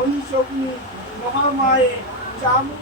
মহিষগ্নি মহামায়ে চামু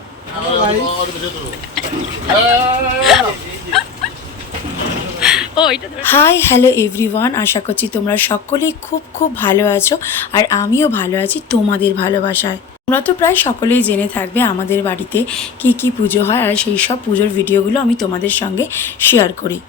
hi hello everyone, আশা করছি তোমরা সকলেই খুব খুব ভালো আছো আর আমিও ভালো আছি তোমাদের ভালোবাসায়। তোমরা তো প্রায় সকলেই জেনে থাকবে আমাদের বাড়িতে কি কি পুজো হয় আর সেই সব পুজোর ভিডিওগুলো আমি তোমাদের সঙ্গে শেয়ার করি।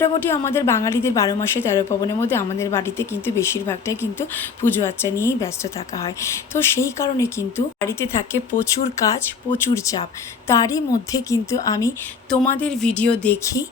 মোটামুটি আমাদের বাঙালিদের 12 মাসে 13 পার্বণের মধ্যে আমাদের বাড়িতে কিন্তু বেশিরভাগটাই কিন্তু পুজো আর্চা নিয়েই ব্যস্ত থাকা হয়। তো সেই কারণে কিন্তু বাড়িতে থাকে প্রচুর কাজ, প্রচুর চাপ। তারই মধ্যে কিন্তু আমি তোমাদের ভিডিও দেখি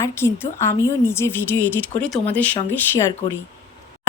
আর কিন্তু আমিও নিজে ভিডিও এডিট করে তোমাদের সঙ্গে শেয়ার করি।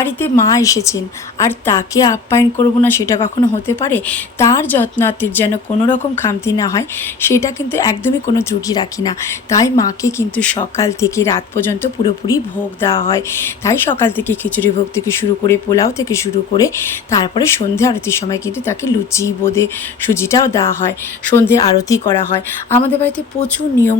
বাড়িতে মা এসেছেন আর তাকে আপ্যায়ন করবো না সেটা কখনো হতে পারে? তার যত্নার্থের যেন কোনো রকম খামতি না হয় সেটা কিন্তু একদমই কোনো ত্রুটি রাখি না। তাই মাকে কিন্তু সকাল থেকে রাত পর্যন্ত পুরোপুরি ভোগ দেওয়া হয়। তাই সকাল থেকে খিচুড়ি ভোগ থেকে শুরু করে পোলাও থেকে শুরু করে তারপরে সন্ধে আরতির সময় কিন্তু তাকে লুচি বোঁদে সুজিটাও দেওয়া হয়, সন্ধে আরতি করা হয়। আমাদের বাড়িতে প্রচুর নিয়ম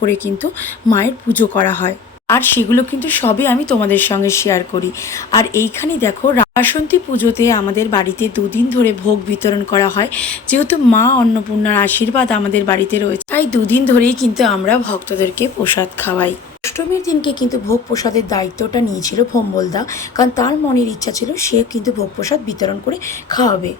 করে কিন্তু মায়ের পুজো করা হয় আর সেগুলো কিন্তু সবই আমি তোমাদের সঙ্গে শেয়ার করি। আর এইখানে দেখো, বাসন্তী পুজোতে আমাদের বাড়িতে 2 দিন ধরে ভোগ বিতরণ করা হয়। যেহেতু মা অন্নপূর্ণার আশীর্বাদ আমাদের বাড়িতে রয়েছে, তাই 2 দিন ধরেই কিন্তু আমরা ভক্তদেরকে প্রসাদ খাওয়াই। অষ্টমীর দিনকে কিন্তু ভোগ প্রসাদের দায়িত্বটা নিয়েছিল ভোম্বলদা, কারণ তার মনের ইচ্ছা ছিল সে কিন্তু ভোগ প্রসাদ বিতরণ করে খাওয়াবে।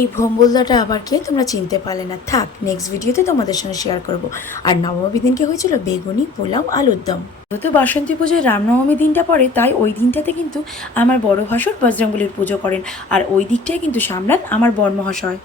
এই ভোম্বলদাটা আবার কে তোমরা চিনতে পারলে না, থাক নেক্সট ভিডিওতে তোমাদের সঙ্গে শেয়ার করব। আর নবমী দিনকে হয়েছিল বেগুনি পোলাও আলুর দম। যেহেতু বাসন্তী পুজোয় রামনবমী দিনটা পড়ে, তাই ওই দিনটাতে কিন্তু আমার বড় ভাসুর বজরংবলীর পুজো করেন আর ওই দিকটাই কিন্তু সামলান আমার বড়মহাশয়।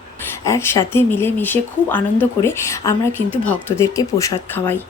একসাথে মিলেমিশে খুব আনন্দ করে আমরা কিন্তু ভক্তদেরকে প্রসাদ খাওয়াই।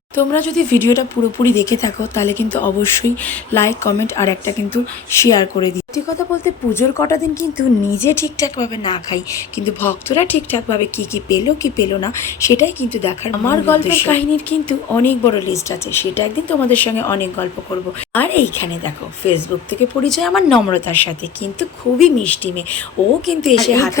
তোমরা যদি ভিডিওটা পুরোপুরি দেখে থাকো তাহলে কিন্তু অবশ্যই লাইক কমেন্ট আর একটা কিন্তু শেয়ার করে দিই। সত্যি কথা বলতে পুজোর কটা দিন কিন্তু নিজে ঠিকঠাকভাবে না খাই, কিন্তু ভক্তরা ঠিকঠাকভাবে কি পেলো কি পেলো না সেটাই কিন্তু দেখার। আমার গল্পের কাহিনীর কিন্তু অনেক বড় লিস্ট আছে, সেটা একদিন তোমাদের সঙ্গে অনেক গল্প করব। আর এইখানে দেখো, ফেসবুক থেকে পরিচয় আমার নম্রতার সাথে, কিন্তু খুবই মিষ্টি মেয়ে। ও কিন্তু এসে হাতে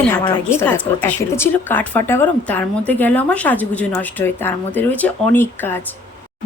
হাত লাগিয়ে কাজ করতে শুরু। ছিল কাঠ ফাটা গরম, তার মধ্যে গেল আমার সাজুগুজু নষ্ট হয়ে, তার মধ্যে রয়েছে অনেক কাজ।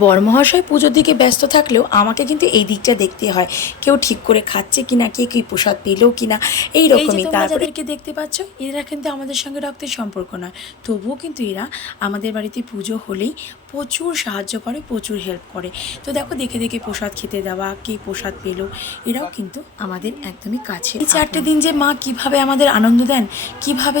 বড়মহাশয় পুজোর দিকে ব্যস্ত থাকলেও আমাকে কিন্তু এই দিকটা দেখতে হয়, কেউ ঠিক করে খাচ্ছে কিনা, কে কি প্রসাদ পেলো কিনা, এইরকমই। তারপরেকে দেখতে পাচ্ছ, এরা কিন্তু আমাদের সঙ্গে রক্তের সম্পর্ক নয়, তবুও কিন্তু এরা আমাদের বাড়িতে পুজো হলেই প্রচুর সাহায্য করে, প্রচুর হেল্প করে। তো দেখো, দেখে দেখে প্রসাদ খেতে দেওয়া, কে প্রসাদ পেলো, এরাও কিন্তু আমাদের একদমই কাছে। এই 4টে দিন যে মা কিভাবে আমাদের আনন্দ দেন, কিভাবে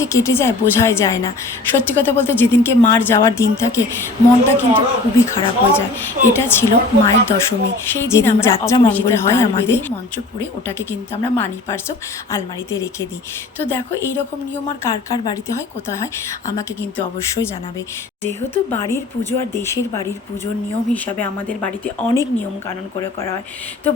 যে কেটে যায় বোঝাই যায় না। সত্যি কথা বলতে যেদিনকে মার যাওয়ার দিন থাকে মনটা কিন্তু খুবই খারাপ হয়ে যায়। এটা ছিল মায়ের দশমী, সেই দিন যাত্রা মঙ্গল হয় আমাদের মঞ্চপুরে, ওটাকে কিন্তু আমরা মানি পার্সও আলমারিতে রেখে দিই। তো দেখো, এইরকম নিয়ম আর কার কার বাড়িতে হয়, কোথায় হয় আমাকে কিন্তু অবশ্যই জানাবে। যেহেতু বাড়ির পুজো আর দেশের বাড়ির পুজোর নিয়ম হিসাবে আমাদের বাড়িতে অনেক নিয়ম কানুন করে করা হয়। তো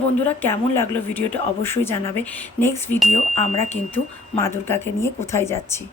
বন্ধুরা, কেমন লাগলো ভিডিওটা অবশ্যই জানাবে। নেক্সট ভিডিও আমরা কিন্তু মা দুর্গাকে নিয়ে কোথায় যাচ্ছি।